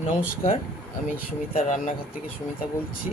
নমস্কার, আমি সুমিতা রান্নাঘর থেকে সুমিতা বলছি।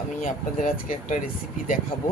আমি আপনাদের আজকে একটা রেসিপি দেখাবো,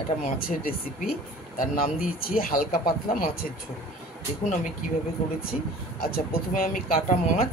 একটা মাছের রেসিপি। তার নাম দিয়েছি হালকা পাতলা মাছের ঝোল। দেখুন আমি কিভাবে করেছি। আচ্ছা, প্রথমে আমি কাটা মাছ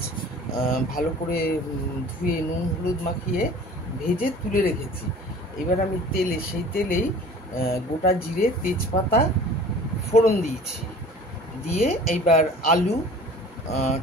ভালো করে ধুয়ে নুন হলুদ মাখিয়ে ভেজে তুলে রেখেছি। এবার আমি সেই তেলেই গোটা জিরে তেজপাতা ফোড়ন দিয়েছি। দিয়ে এইবার আলু,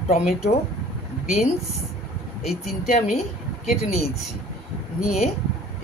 টমেটো, বিনস এই তিনটে আমি কেটে নিয়েছি। নিয়ে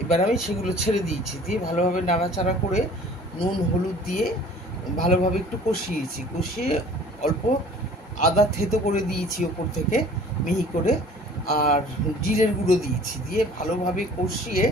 এবার আমি সেগুলো ছেড়ে দিয়েছি। দিয়ে ভালোভাবে নাড়াচাড়া করে নুন হলুদ দিয়ে ভালোভাবে একটু কষিয়েছি। কষিয়ে অল্প আদা থেতো করে দিয়েছি ওপর থেকে মিহি করে, আর জিরের গুঁড়ো দিয়েছি। দিয়ে ভালোভাবে কষিয়ে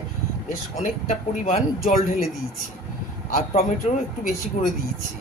বেশ অনেকটা পরিমাণ জল ঢেলে দিয়েছি, আর টমেটো একটু বেশি করে দিয়েছি।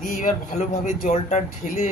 দিয়ে এবার ভালোভাবে জলটা ঢেলে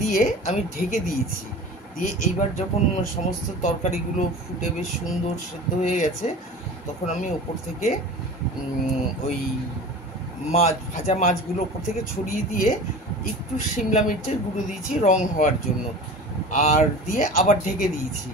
দিয়ে আমি ঢেকে দিয়েছি। দিয়ে এইবার যখন সমস্ত তরকারিগুলো ফুটে বেশ সুন্দর সেদ্ধ হয়ে গেছে, তখন আমি ওপর থেকে ওই ভাজা মাছগুলো ওপর থেকে ছড়িয়ে দিয়ে একটু শিমলা মির্চের গুঁড়ো দিয়েছি রং হওয়ার জন্য, আর দিয়ে আবার ঢেকে দিয়েছি।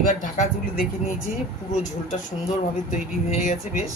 এবার ঢাকা তুলে দেখে নিয়েছি যে পুরো ঝোলটা সুন্দরভাবে তৈরি হয়ে গেছে। বেশ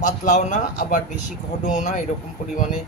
পাতলাও না আবার বেশি ঘনও না, এরকম পরিমাণে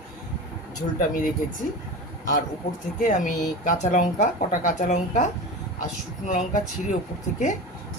ঝোলটা আমি রেখেছি। আর উপর থেকে আমি কটা কাঁচা লঙ্কা আর শুকনো লঙ্কা ছিঁড়ে উপর থেকে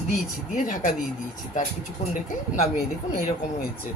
দিয়েছি। দিয়ে ঢাকা দিয়ে দিয়েছি। তার কিছুক্ষণ রেখে নামিয়ে দেখুন এইরকম হয়েছে।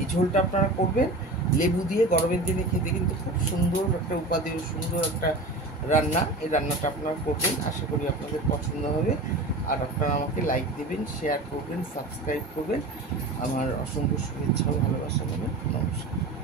এই ঝোলটা আপনারা করবেন লেবু দিয়ে, গরমের দিনে খেতে কিন্তু খুব সুন্দর একটা উপাদেয়, সুন্দর একটা রান্না। এই রান্নাটা আপনারা করবেন, আশা করি আপনাদের পছন্দ হবে। আর আপনারা আমাকে লাইক দেবেন, শেয়ার করবেন, সাবস্ক্রাইব করবেন। আমার অসংখ্য শুভেচ্ছা ও ভালোবাসা নেবেন। নমস্কার।